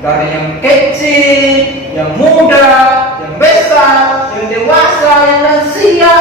dari yang kecil, yang muda, yang besar, yang dewasa, yang lansia,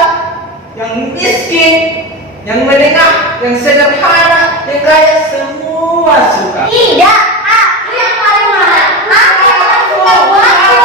yang miskin, yang menengah, yang sederhana, yang kaya, semua suka. Tidak, aku yang paling mahal. Aku yang paling suka buatku.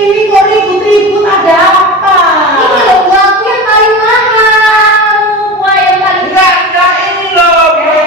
Ini kok ribut-ribut, ada apa? Ini loh buahku yang paling mahal. Buah yang paling Enggak, ini loh buah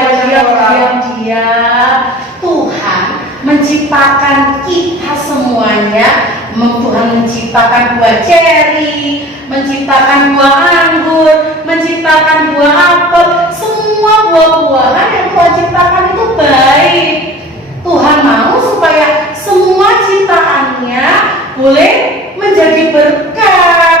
yang paling diam. Tuhan menciptakan kita semuanya. Tuhan menciptakan buah ceri, menciptakan buah anggur, menciptakan buah apel. Semua buah-buahan yang Tuhan ciptakan itu baik. Tuhan mau supaya semua ciptaannya boleh menjadi berkat,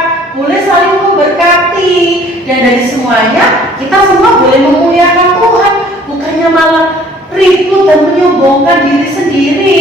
boleh saling memberkati, dan dari semuanya kita semua boleh memuliakan Tuhan, bukannya malah ribut dan menyombongkan diri sendiri.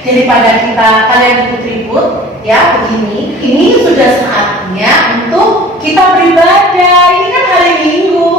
Daripada kalian ribut-ribut ya begini, ini sudah saatnya untuk kita beribadah. Ini kan hari Minggu.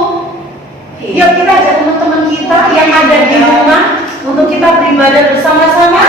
Yuk kita ajak teman-teman kita yang ada di rumah untuk kita beribadah bersama-sama.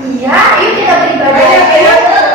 Iya, yuk kita beribadah.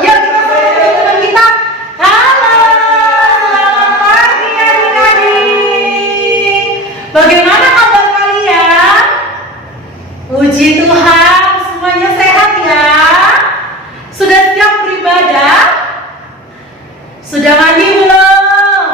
Yuk kita sama teman-teman kita. Halo, selamat pagi adik-adik. Bagaimana kabar kalian? Puji Tuhan, semuanya sehat ya. Sudah siap beribadah? Sudah mandi belum?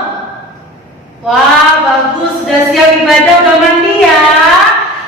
Wah, bagus, sudah siap ibadah, udah mandi ya.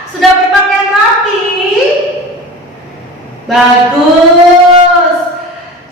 Sudah berpakaian rapi? Bagus.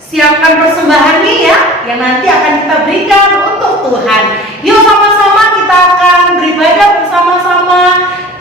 Siapkan persembahannya ya, yang nanti akan kita berikan untuk Tuhan. Yuk sama-sama kita akan beribadah bersama-sama.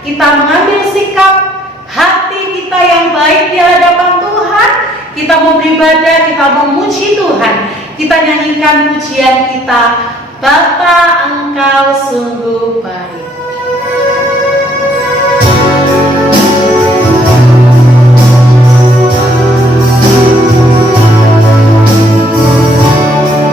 Kita mengambil sikap hati kita yang baik di hadapan Tuhan. Kita mau beribadah, kita memuji Tuhan. Kita nyanyikan pujian kita, Bapa Engkau sungguh baik.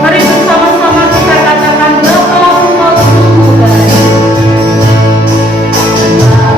Mari bersama-sama kita katakan, Bapa Engkau sungguh baik.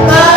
Bapa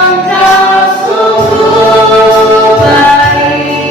Engkau sungguh baik.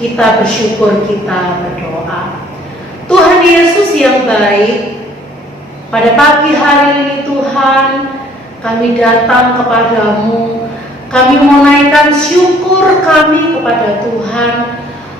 kita bersyukur, kita berdoa. Tuhan Yesus yang baik, pada pagi hari ini Tuhan, kami datang kepadamu. Kami menaikkan syukur kami kepada Tuhan.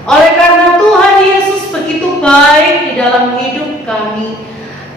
Oleh karena Tuhan Yesus begitu baik di dalam hidup kami.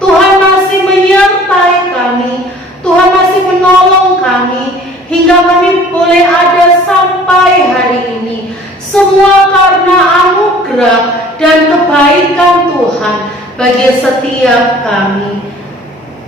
Tuhan masih menyertai kami. Tuhan masih menolong kami hingga kami boleh ada sampai hari ini. Semua karena anugerah dan kebaikan Tuhan bagi setiap kami.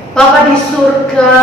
Bapa di surga,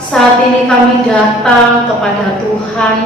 saat ini kami datang kepada Tuhan.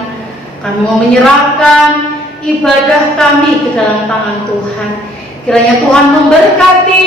Kami mau menyerahkan ibadah kami ke dalam tangan Tuhan. Kiranya Tuhan memberkati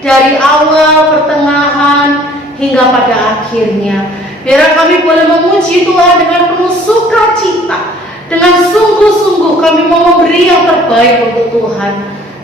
dari awal, pertengahan, hingga pada akhirnya. Biar kami boleh memuji Tuhan dengan penuh sukacita. Dengan sungguh-sungguh kami mau memberi yang terbaik untuk Tuhan.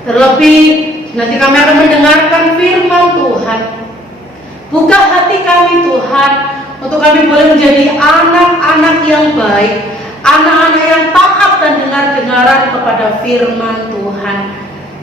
Terlebih nanti kami akan mendengarkan firman Tuhan. Buka hati kami Tuhan, untuk kami boleh menjadi anak-anak yang baik, anak-anak yang taat dan dengar-dengaran kepada firman Tuhan.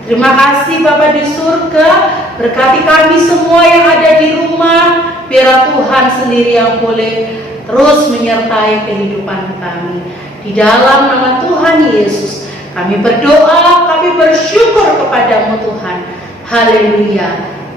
Terima kasih Bapa di surga, berkati kami semua yang ada di rumah, biar Tuhan sendiri yang boleh terus menyertai kehidupan kami. Di dalam nama Tuhan Yesus, kami berdoa, kami bersyukur kepadamu Tuhan. Haleluya.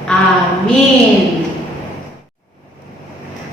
Amin.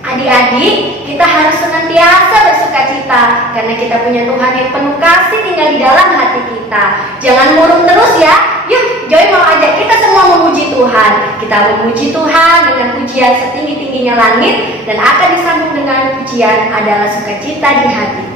Adik-adik, kita harus senantiasa bersukacita karena kita punya Tuhan yang penuh kasih tinggal di dalam hati kita. Jangan murung terus ya. Yuk, Joy mau ajak kita semua memuji Tuhan. Kita memuji Tuhan dengan pujian setinggi-tingginya langit dan akan disambung dengan pujian adalah sukacita di hatiku.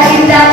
Indah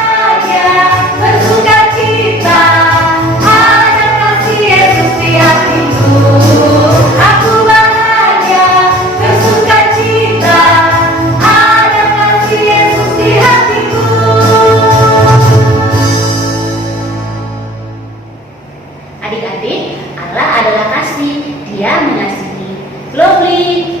Adik-adik, Allah adalah kasih, Dia mengasihi. Lovely,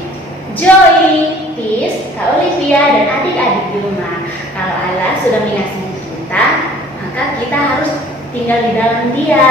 Joy, Tis, Kak Olivia, dan adik-adik di rumah. Kalau Allah sudah mengasihi kita, maka kita harus tinggal di dalam Dia.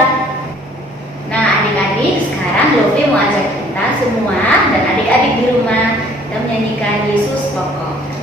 Nah, adik-adik, sekarang Lovely mau ajak kita semua dan adik-adik di rumah kita menyanyikan Yesus Pokok.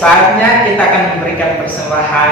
Saatnya kita akan memberikan persembahan.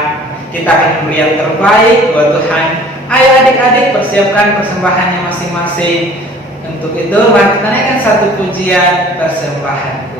Kita akan memberi yang terbaik buat Tuhan. Ayo adik-adik persiapkan persembahannya masing-masing. Untuk itu mari kita naikkan satu pujian persembahanku.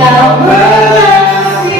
Kau mengasihiku.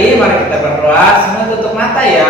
adik-adik, mari kita berdoa. Semua tutup mata ya.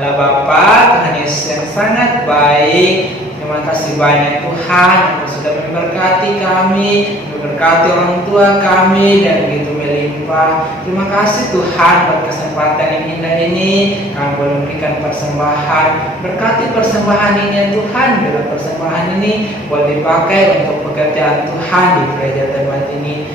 Allah Bapa, Tuhan Yesus yang sangat baik. Terima kasih banyak Tuhan yang sudah memberkati kami, memberkati orang tua kami dan begitu melimpah. Terima kasih Tuhan buat kesempatan yang indah ini. Kami boleh memberikan persembahan. Berkati persembahan ini ya Tuhan. Bila persembahan ini boleh dipakai untuk pekerjaan Tuhan di gereja tempat ini.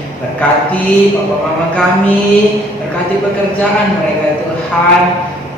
Berkati Bapak Mama kami, berkati pekerjaan mereka Tuhan.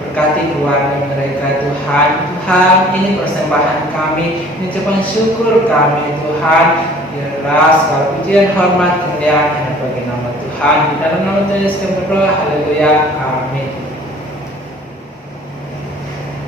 Berkati keluarga mereka Tuhan. Tuhan, ini persembahan kami, ini ucapan syukur kami Tuhan. Biarlah segala pujian, hormat, kemuliaan hanya bagi nama Tuhan. Di dalam nama Tuhan Yesus kami berdoa. Haleluya. Amin.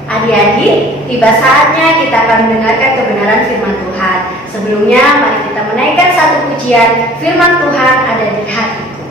Adik-adik, tiba saatnya kita akan mendengarkan kebenaran firman Tuhan. Sebelumnya, mari kita menaikkan satu pujian. Firman Tuhan ada di hatiku.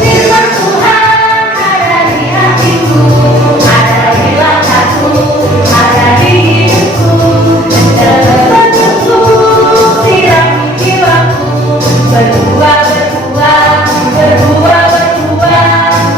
Firman Tuhan ada di hatiku, ada di langkahku, ada di hidupku, dalam bentukku, tidak jiwaku, berbuah, berbuah, berbuah, berbuah,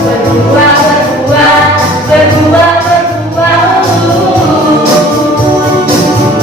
berbuah, berbuah, berbuah, berbuah.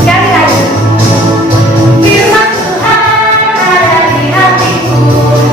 Sekali lagi. Firman Tuhan ada di hatiku,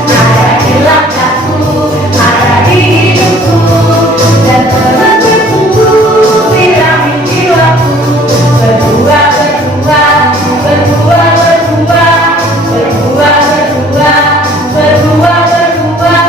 ada di langkahku, ada di hidupku, dan terbentukku, sirami jiwaku, berbuah, berbuah, berbuah, berbuah, berbuah, berbuah, berbuah, berbuah, berbuah,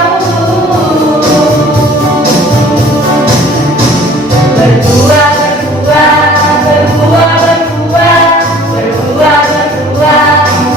berbuah, berbuah,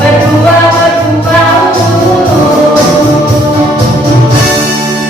berbuah, berbuah, berbuah.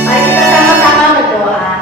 Mari kita sama-sama berdoa.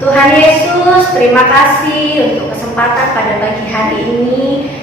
Tuhan Yesus, terima kasih untuk kesempatan pada pagi hari ini.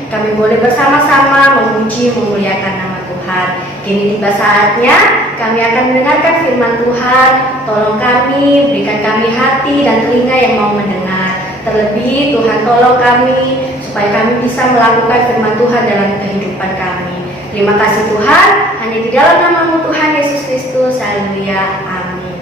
Kami boleh bersama-sama memuji, memuliakan nama Tuhan. Kini tiba saatnya kami akan mendengarkan firman Tuhan. Tolong kami, berikan kami hati dan telinga yang mau mendengar. Terlebih Tuhan tolong kami supaya kami bisa melakukan firman Tuhan dalam kehidupan kami. Terima kasih Tuhan, hanya di dalam nama-Mu Tuhan Yesus Kristus. Haleluya. Amin.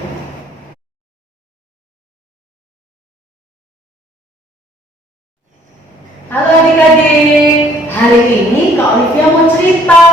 Halo adik-adik, hari ini Kak Olivia mau cerita.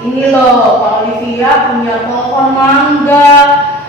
Ini loh, Kak Olivia punya pohon mangga,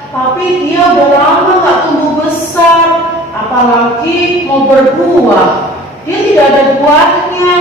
tapi dia udah lama gak tumbuh besar, apalagi mau berbuah. Dia tidak ada buahnya.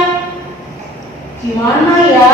Gimana ya?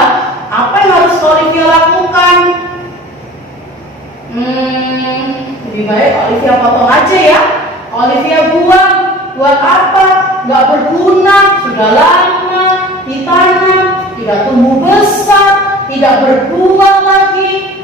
Apa yang harus Kak Olivia lakukan? Lebih baik Kak Olivia potong aja ya. Kak Olivia buang. Buat apa? Gak berguna, sudah lama ditanam, tidak tumbuh besar, tidak berbuah lagi.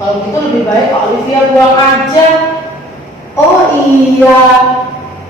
Kalau gitu lebih baik Kak Olivia buang aja. Oh iya,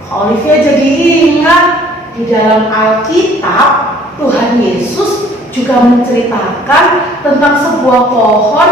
Kak Olivia jadi ingat di dalam Alkitab Tuhan Yesus juga menceritakan tentang sebuah pohon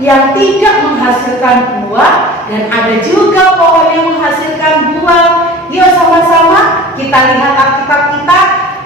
yang tidak menghasilkan buah dan ada juga pohon yang menghasilkan buah. Yuk sama-sama kita lihat Alkitab kita.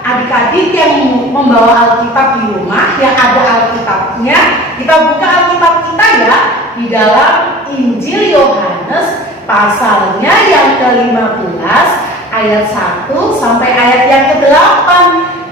Adik-adik yang membawa Alkitab di rumah, yang ada Alkitabnya, kita buka Alkitab kita ya di dalam Injil Yohanes pasalnya yang ke-15 ayat 1 sampai ayat yang ke-8.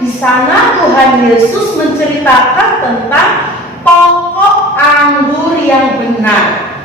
Di sana Tuhan Yesus menceritakan tentang pokok anggur yang benar.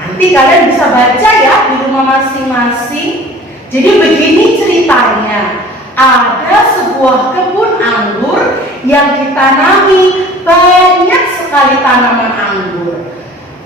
Nanti kalian bisa baca ya di rumah masing-masing. Jadi begini ceritanya. Ada sebuah kebun anggur yang ditanami, banyak sekali tanaman anggur.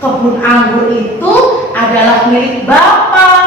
Kebun anggur itu adalah milik Bapak.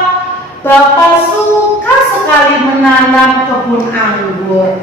Bapak suka sekali menanam kebun anggur.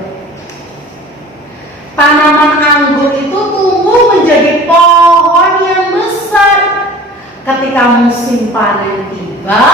Tanaman anggur itu tumbuh menjadi pohon yang besar. Ketika musim panen tiba,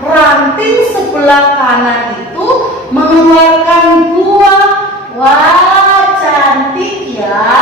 ranting sebelah kanan itu mengeluarkan buah. Wah, cantik ya.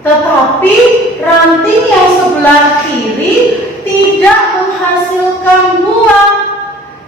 Tetapi ranting yang sebelah kiri tidak menghasilkan buah.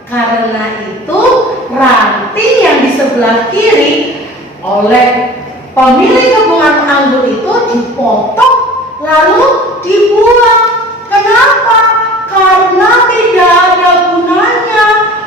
Karena itu ranting yang di sebelah kiri kiri oleh pemilik kebun anggur itu dipotong lalu dibuang. Kenapa? Karena tidak ada gunanya.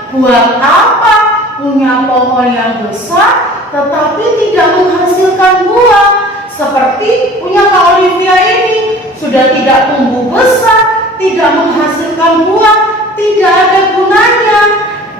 Buat apa punya pohon yang besar tetapi tidak menghasilkan buah? Seperti punya Kak Olivia ini, sudah tidak tumbuh besar, tidak menghasilkan buah, tidak ada gunanya.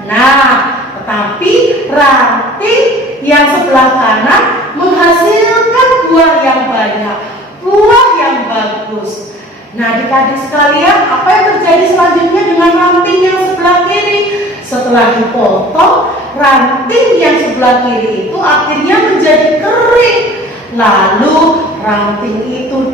Nah, tetapi ranting yang sebelah kanan menghasilkan buah yang banyak, buah yang bagus. Nah, adik-adik sekalian, apa yang terjadi selanjutnya dengan ranting yang sebelah kiri? Setelah dipotong, ranting yang sebelah kiri itu akhirnya menjadi kering. Lalu ranting itu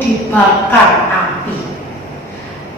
dibakar api.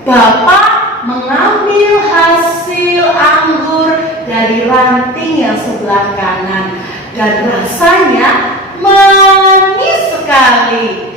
Bapak mengambil hasil anggur dari ranting yang sebelah kanan dan rasanya manis sekali.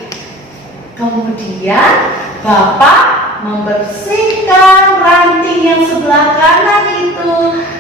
Kemudian Bapak membersihkan ranting yang sebelah kanan itu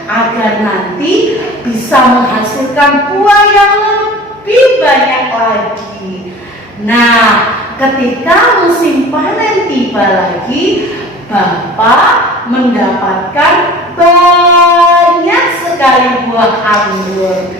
agar nanti bisa menghasilkan buah yang lebih banyak lagi. Nah, ketika musim panen tiba lagi, Bapak mendapatkan banyak sekali buah anggur.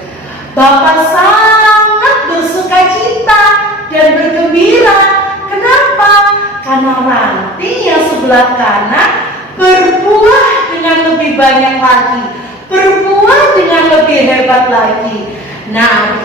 Bapak sangat bersukacita dan bergembira. Kenapa? Karena ranting yang sebelah kanan berbuah dengan lebih banyak lagi, berbuah dengan lebih hebat lagi. Nah,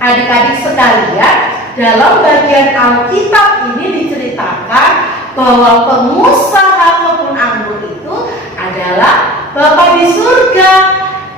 adik-adik sekalian, dalam bagian Alkitab ini diceritakan bahwa pengusaha kebun anggur itu adalah Bapa di surga.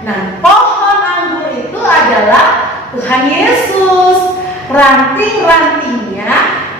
Nah, pohon anggur itu adalah Tuhan Yesus. Ranting-rantingnya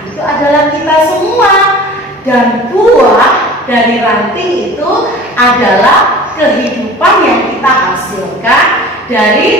itu adalah kita semua. Dan buah dari ranting itu adalah kehidupan yang kita hasilkan dari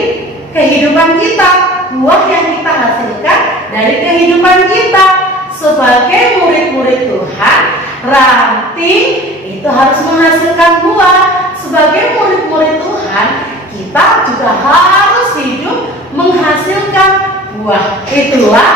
kehidupan kita. Buah yang kita hasilkan dari kehidupan kita. Sebagai murid-murid Tuhan, ranting itu harus menghasilkan buah. Sebagai murid-murid Tuhan, kita juga harus hidup menghasilkan buah. Itulah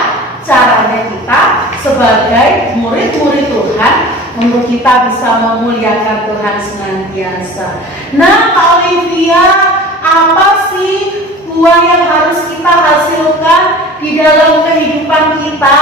caranya kita sebagai murid-murid Tuhan untuk kita bisa memuliakan Tuhan senantiasa. Nah, Kak Olivia, apa sih buah yang harus kita hasilkan di dalam kehidupan kita?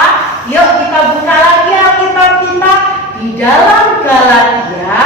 Yuk kita buka lagi Alkitab kita di dalam Galatia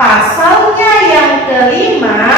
pasalnya yang kelima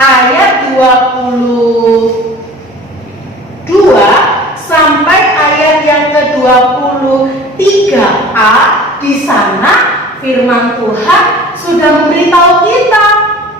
ayat 22 sampai ayat yang ke-23a. Di sana firman Tuhan sudah memberitahu kita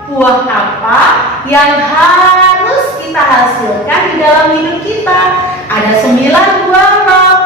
buah apa yang harus kita hasilkan di dalam hidup kita. Ada 9 buah roh.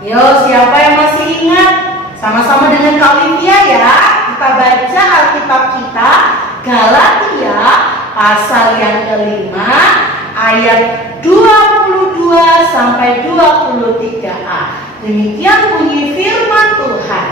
Yo, siapa yang masih ingat? Sama-sama dengan Kak Olivia ya. Kita baca Alkitab kita Galatia pasal yang kelima ayat 22 sampai 23a. Demikian bunyi firman Tuhan.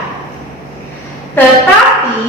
Tetapi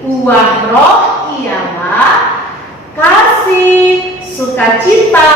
buah roh ialah kasih, sukacita,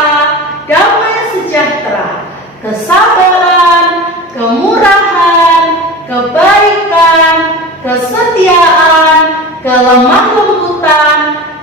damai sejahtera, kesabaran, kemurahan, kebaikan, kesetiaan, kelemah lembutan,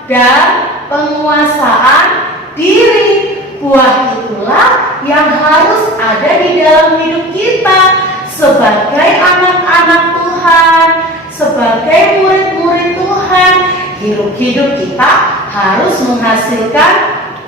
dan penguasaan diri. Buah itulah yang harus ada di dalam hidup kita sebagai anak-anak Tuhan, sebagai murid-murid Tuhan. Hidup kita harus menghasilkan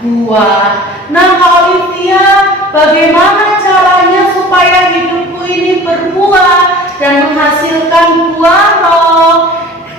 buah. Nah, Kak Olivia, bagaimana caranya supaya hidupku ini berbuah dan menghasilkan buah roh?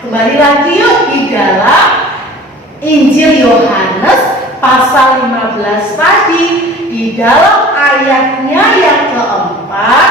Kembali lagi yuk di dalam Injil Yohanes pasal 15 tadi, di dalam ayatnya yang keempat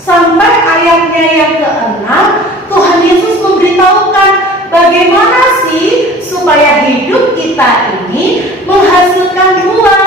sampai ayatnya yang keenam, Tuhan Yesus memberitahukan bagaimana sih supaya hidup kita ini menghasilkan buah.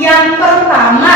Yang pertama,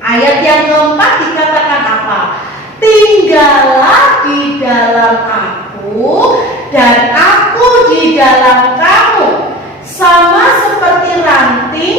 ayat yang keempat dikatakan apa? Tinggallah di dalam aku dan aku di dalam kamu. Sama seperti ranting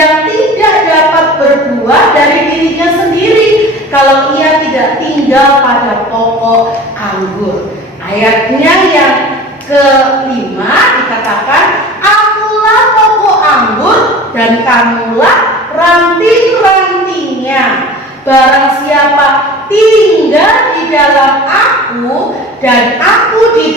Ia tidak dapat berbuah dari dirinya sendiri kalau ia tidak tinggal pada pokok anggur. Ayatnya yang kelima dikatakan, akulah pokok anggur dan kamulah ranting-rantingnya. Barang siapa tinggal di dalam aku dan aku di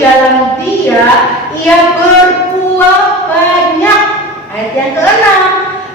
dalam dia, ia berbuah banyak. Ayat yang keenam,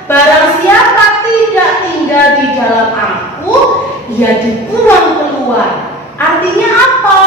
barang siapa tidak tinggal di dalam aku, ia dibuang keluar. Artinya apa?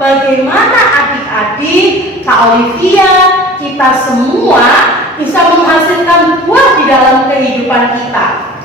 Bagaimana adik-adik, Kak Olivia, kita semua bisa menghasilkan buah di dalam kehidupan kita?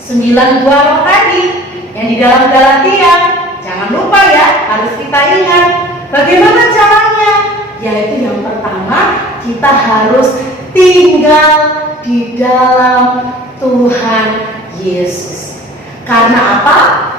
9 buah roh tadi yang di dalam Galatia. Jangan lupa ya, harus kita ingat. Bagaimana caranya? Yaitu yang pertama, kita harus tinggal di dalam Tuhan Yesus. Karena apa?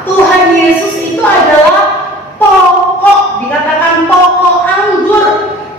Tuhan Yesus itu adalah pokok, dikatakan pokok anggur.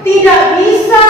Tidak bisa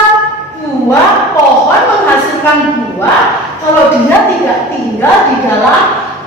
buah pohon menghasilkan buah kalau dia tidak tinggal di dalam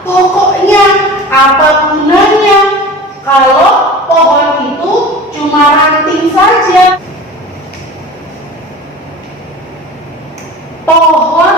pokoknya. Apa gunanya kalau pohon itu cuma ranting saja? Pohon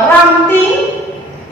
ranting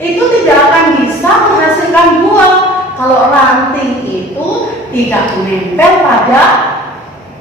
itu tidak akan bisa menghasilkan buah kalau ranting itu tidak menempel pada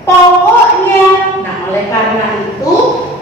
pokoknya. Nah, oleh karena itu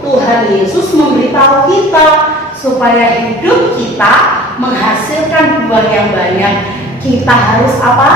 Tuhan Yesus memberitahu kita supaya hidup kita menghasilkan buah yang banyak. Kita harus apa?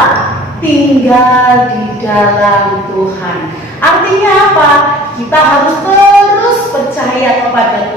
Tinggal di dalam Tuhan. Artinya apa? Kita harus terus percaya kepada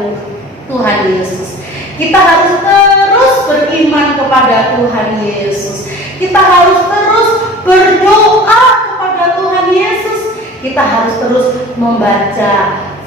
Tuhan Yesus. Kita harus terus beriman kepada Tuhan Yesus. Kita harus terus berdoa kepada Tuhan Yesus. Kita harus terus membaca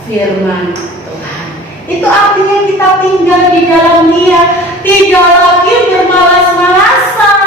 firman Tuhan. Itu artinya kita tinggal di dalam Dia, tidak lagi bermalas-malasan.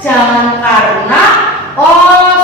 Jangan karena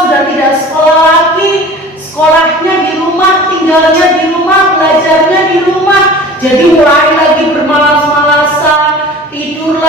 sudah tidak sekolah lagi, sekolahnya di rumah, tinggalnya di rumah, belajarnya di rumah, jadi mulai lagi bermalas-malasan, tidur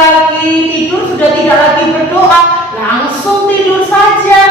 sudah tidak lagi berdoa, langsung tidur saja,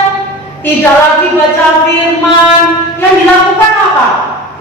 tidak lagi baca firman. Yang dilakukan apa?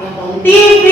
Ya, nonton TV,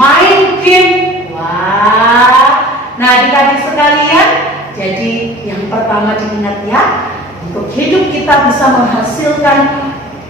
main game. Wah, nah adik-adik sekalian, jadi yang pertama diingat ya, untuk hidup kita bisa menghasilkan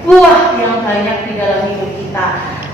buah yang banyak di dalam hidup kita,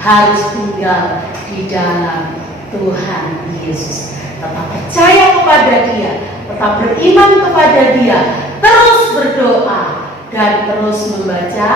harus tinggal di dalam Tuhan Yesus. Tetap percaya kepada Dia, tetap beriman kepada Dia, terus berdoa dan terus membaca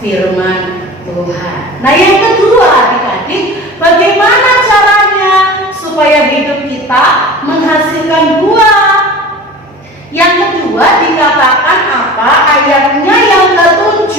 firman Tuhan. Nah, yang kedua adik-adik, bagaimana caranya supaya hidup kita menghasilkan buah? Yang kedua dikatakan apa? Ayatnya yang ke-7.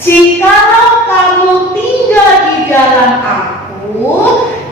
Jikalau kamu tinggal di dalam aku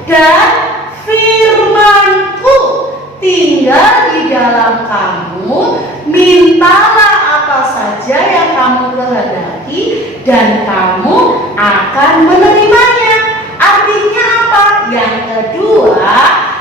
dan firman-Ku tinggal di dalam kamu, mintalah apa saja yang kamu kehendaki dan kamu akan menerimanya. Artinya apa? Yang kedua,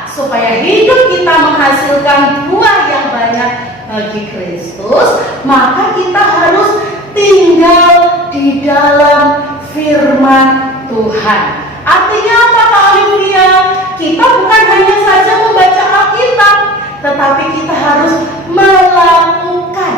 supaya hidup kita menghasilkan buah yang banyak bagi Kristus, maka kita harus tinggal di dalam firman Tuhan. Artinya apa, Kak Olivia? Kita bukan hanya saja membaca Alkitab, tetapi kita harus melakukan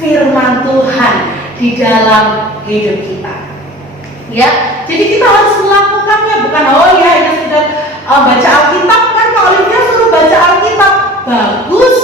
firman Tuhan di dalam hidup kita. Ya, jadi kita harus melakukannya, bukan hanya sudah baca Alkitab. Kan Kak Olivia suruh baca Alkitab, bagus,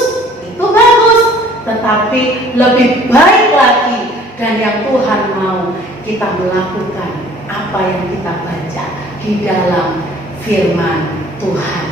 itu bagus, tetapi lebih baik lagi dan yang Tuhan mau kita melakukan apa yang kita baca di dalam firman Tuhan.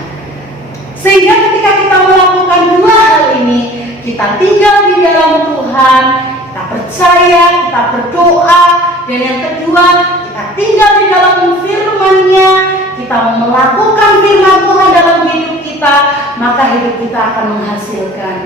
Sehingga ketika kita melakukan dua hal ini, kita tinggal di dalam Tuhan, kita percaya, kita berdoa, dan yang kedua, kita tinggal di dalam firman-Nya, kita melakukan firman Tuhan dalam hidup kita, maka hidup kita akan menghasilkan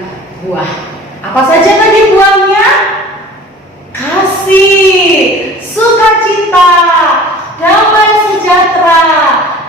buah. Apa saja tadi buahnya? Kasih, sukacita, damai sejahtera,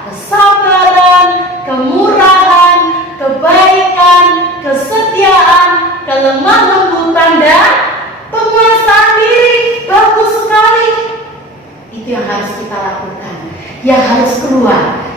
kesabaran, kemurahan, kebahagiaan,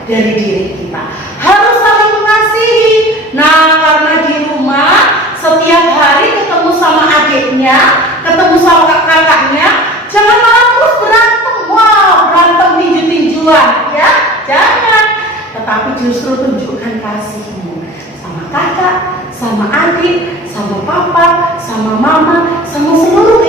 dari diri kita. Harus saling mengasihi. Nah, karena di rumah setiap hari ketemu sama adiknya, ketemu sama kakaknya, jangan malah terus berantem. Wah, berantem tinju-tinjuan, ya, jangan. Tetapi justru tunjukkan kasihmu sama kakak, sama adik, sama papa, sama mama, sama seluruh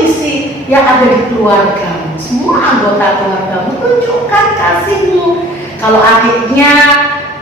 isi yang ada di keluargamu. Semua anggota keluargamu, tunjukkan kasihmu. Kalau adiknya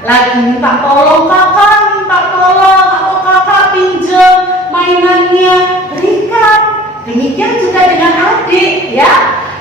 lagi minta tolong, kakak minta tolong, atau kakak pinjam mainannya, berikan. Demikian juga dengan adik, ya.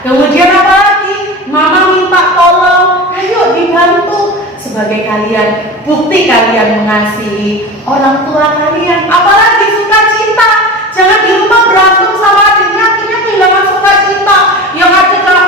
Kemudian apa lagi? Mama minta tolong, ayo dibantu. Sebagai kalian, bukti kalian mengasihi orang tua kalian. Apalagi sukacita. Jangan di rumah berantem sama adiknya, akhirnya kehilangan sukacita. Yang ada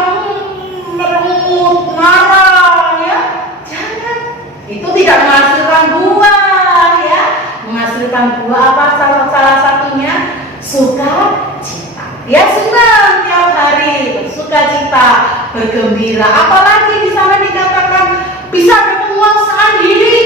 merenggut, marah, ya. Jangan. Itu tidak menghasilkan buah, ya. Menghasilkan buah apa? Salah satunya sukacita. Ya, senang tiap hari, bersukacita, bergembira. Apalagi di sana dikatakan bisa ada penguasaan diri.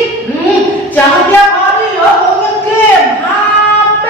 Jangan tiap hari ya pokoknya game, HP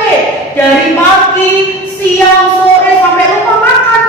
dari pagi, siang, sore sampai lupa makan,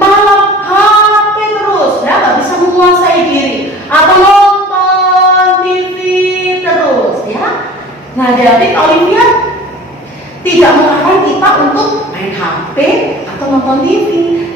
malam HP terus, ya nggak bisa menguasai diri. Atau nonton TV terus, ya. Nah, jadi Olivia tidak melarang kita untuk main HP atau nonton TV,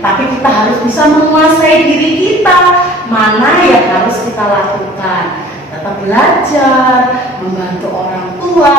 tapi kita harus bisa menguasai diri kita. Mana yang harus kita lakukan? Tetap belajar, membantu orang tua,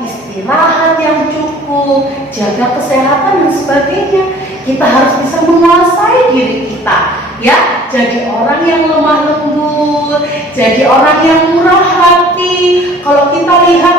istirahat yang cukup, jaga kesehatan dan sebagainya. Kita harus bisa menguasai diri kita, ya. Jadi orang yang lemah lembut, jadi orang yang murah hati. Kalau kita lihat,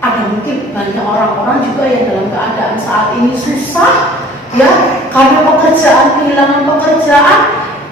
ada mungkin banyak orang-orang juga yang dalam keadaan saat ini susah, ya, karena pekerjaan, kehilangan pekerjaan.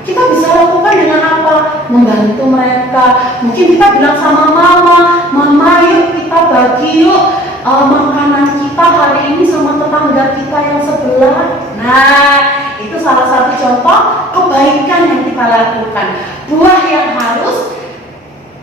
Kita bisa lakukan dengan apa? Membantu mereka. Mungkin kita bilang sama mama yuk kita bagi yuk makanan kita hari ini sama tetangga kita yang sebelah. Nah, itu salah satu contoh kebaikan yang kita lakukan. Buah yang harus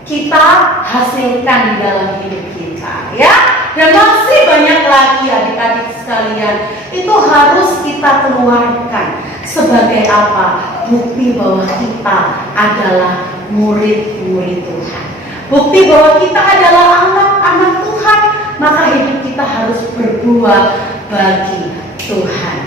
kita hasilkan di dalam hidup kita, ya. Dan masih banyak lagi adik-adik sekalian. Itu harus kita keluarkan sebagai apa? Bukti bahwa kita adalah murid-murid Tuhan. Bukti bahwa kita adalah anak-anak Tuhan. Maka hidup kita harus berbuah bagi Tuhan.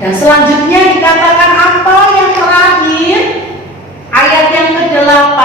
Dan selanjutnya dikatakan apa yang terakhir? Ayat yang ke-8.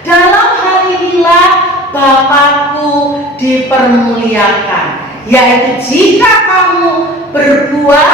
Dalam hal inilah Bapakku dipermuliakan, yaitu jika kamu berbuah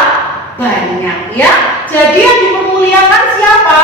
banyak, ya. Jadi yang dipermuliakan siapa?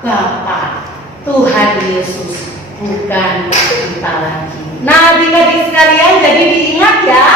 Bapa, Tuhan Yesus, bukan kita lagi. Nah, adik-adik sekalian, jadi diingat ya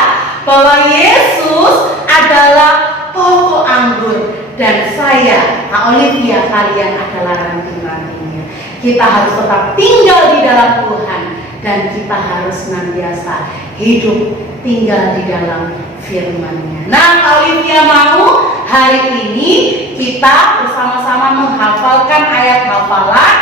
bahwa Yesus adalah pokok anggur dan saya, Kak Olivia, kalian adalah ranting-rantingnya. Kita harus tetap tinggal di dalam Tuhan dan kita harus senantiasa hidup tinggal di dalam firman-Nya. Nah, Kak Olivia mau hari ini kita bersama-sama menghafalkan ayat hafalan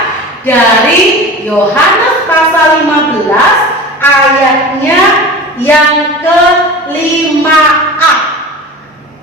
dari Yohanes pasal 15 ayatnya yang ke-5a.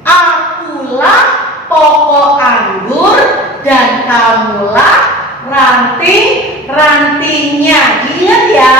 Akulah pokok anggur dan kamulah ranting-rantingnya. Diingat ya.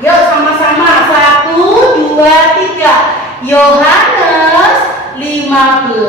Yuk sama-sama 1, 2, 3. Yohanes 15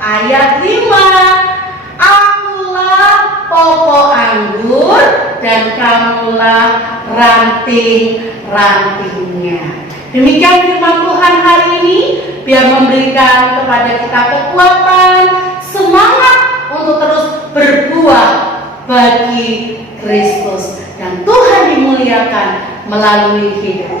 ayat 5. Akulah pokok anggur dan kamulah ranting-rantingnya. Demikian firman Tuhan hari ini, biar memberikan kepada kita kekuatan, semangat untuk terus berbuah bagi Kristus dan Tuhan dimuliakan melalui hidup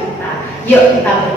kita. Yuk kita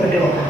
berdoa.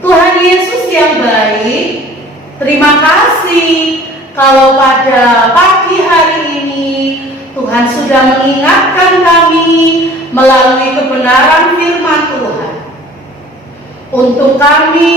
Tuhan Yesus yang baik, terima kasih kalau pada pagi hari ini Tuhan sudah mengingatkan kami melalui kebenaran firman Tuhan untuk kami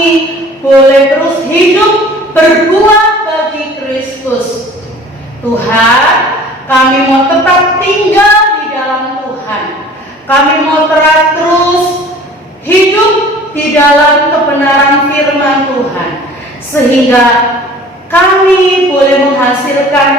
boleh terus hidup berbuah bagi Kristus. Tuhan, Kami mau tetap tinggal di dalam Tuhan. Kami mau terus hidup di dalam kebenaran firman Tuhan, sehingga kami boleh menghasilkan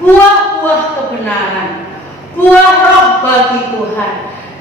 buah-buah kebenaran, buah roh bagi Tuhan,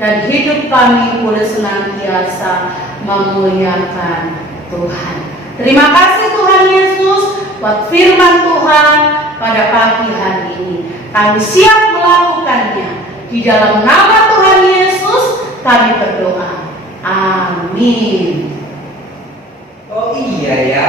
dan hidup kami boleh senantiasa memuliakan Tuhan. Terima kasih Tuhan Yesus buat firman Tuhan pada pagi hari ini. Kami siap melakukannya. Di dalam nama Tuhan Yesus kami berdoa. Amin. Oh iya ya,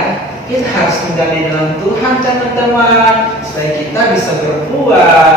kita harus tinggal di dalam Tuhan teman-teman, supaya kita bisa berbuah.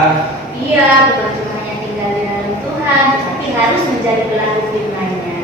Iya, bukan cuma hanya tinggal di dalam Tuhan, tapi harus menjadi pelaku firman-Nya.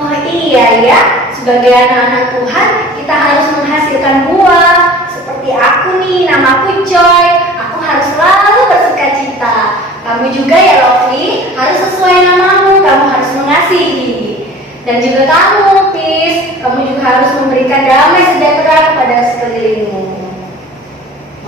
Oh iya ya, sebagai anak-anak Tuhan, kita harus menghasilkan buah. Seperti aku nih, namaku Joy. Aku harus selalu bersukacita. Kamu juga ya Lofi, harus sesuai namamu. Kamu harus mengasihi. Dan juga kamu, Pis, kamu juga harus memberikan damai sejahtera kepada sekelilingmu.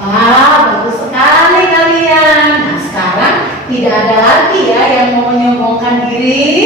Wah, bagus sekali kalian. Nah, sekarang tidak ada lagi ya yang mau menyombongkan diri.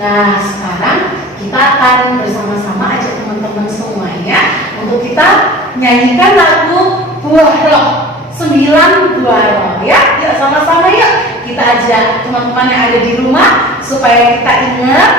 Nah, sekarang kita akan bersama-sama ajak teman-teman semuanya untuk kita nyanyikan lagu Buah Roh, 9 buah roh ya. Yuk sama-sama yuk. Kita ajak teman-teman yang ada di rumah supaya kita ingat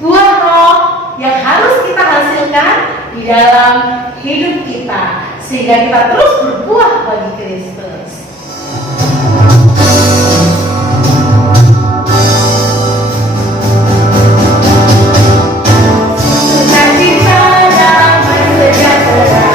buah roh yang harus kita hasilkan di dalam hidup kita, sehingga kita terus berbuah bagi Kristus. Sukacita, damai sejahtera,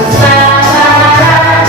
kesabaran,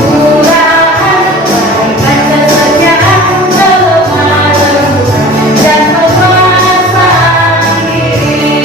murahan, kebaikan, kesetiaan, kelemah lembutan, dan penguasaan diri.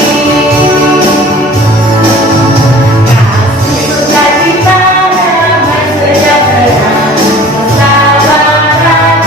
Kasih, sukacita, damai sejahtera, kesabaran,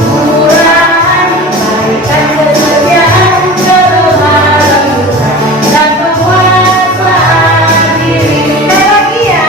kemurahan, kebaikan, kesetiaan, kelemah lembutan, dan penguasaan diri. Sekali lagi ya.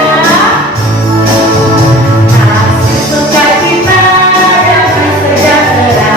Kasih, sukacita, damai sejahtera,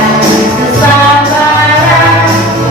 kesabaran,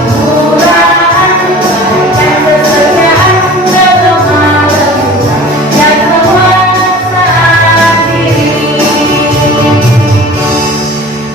kemurahan, kebaikan, kesetiaan, kelemah lembutan, dan penguasaan diri.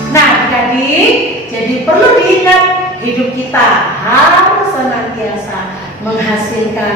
Nah, adik-adik, jadi perlu diingat, hidup kita harus senantiasa menghasilkan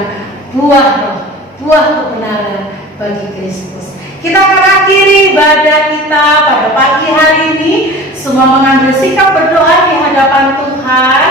buah roh, buah kebenaran bagi Kristus. Kita akan akhiri ibadah kita pada pagi hari ini. Semua mengambil sikap berdoa di hadapan Tuhan.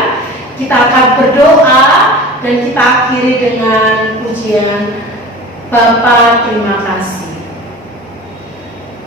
Kita akan berdoa dan kita akhiri dengan pujian Bapa, terima kasih.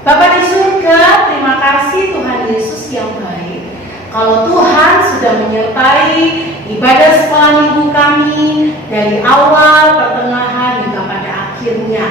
Bapa di surga, terima kasih Tuhan Yesus yang baik. Kalau Tuhan sudah menyertai ibadah sekolah minggu kami dari awal, pertengahan, hingga pada akhirnya,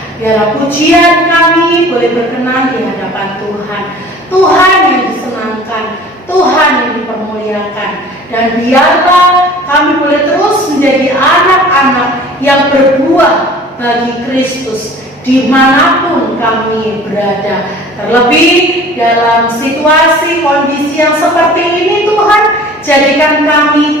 biarlah pujian kami boleh berkenan di hadapan Tuhan. Tuhan yang disenangkan, Tuhan yang dipermuliakan, dan biarlah kami boleh terus menjadi anak-anak yang berbuah bagi Kristus dimanapun kami berada. Terlebih dalam situasi kondisi yang seperti ini, Tuhan, jadikan kami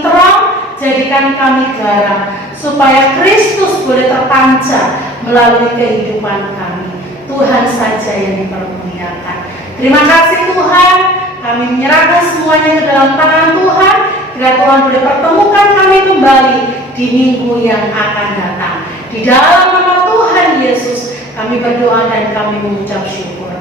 terang, jadikan kami garam, supaya Kristus boleh terpancar melalui kehidupan kami. Tuhan saja yang dipermuliakan. Terima kasih Tuhan, kami menyerahkan semuanya ke dalam tangan Tuhan. Kiranya Tuhan boleh pertemukan kami kembali di minggu yang akan datang. Di dalam nama Tuhan Yesus kami berdoa dan kami mengucap syukur.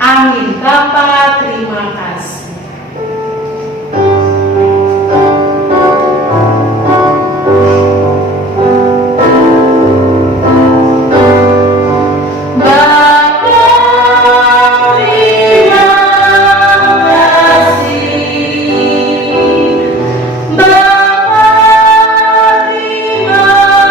Amin. Bapa, terima kasih.